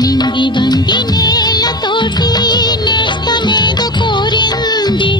నింగి వంగి నేలతోటి నేస్తమేదో కోరింది,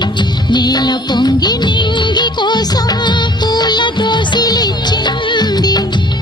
నేల పొంగి నింగి కోసం పూల దోసిలిచ్చింది.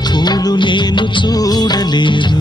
పూలు నేను చూడలేదు,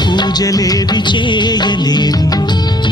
పూజలేవి చేయలేదు,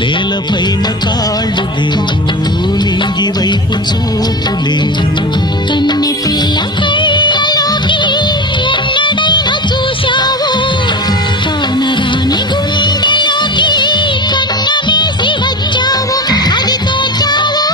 నేలపైన కాళ్ళు లేవు, నింగి వైపు చూపు లేదు. కన్నె పిల్ల కళ్ళలోకి ఎన్నడైనా చూశావు, కానరాని గుండెలోకి కన్న వేసి వచ్చావు, అది తోచావు.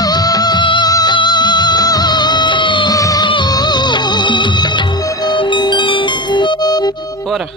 పోరా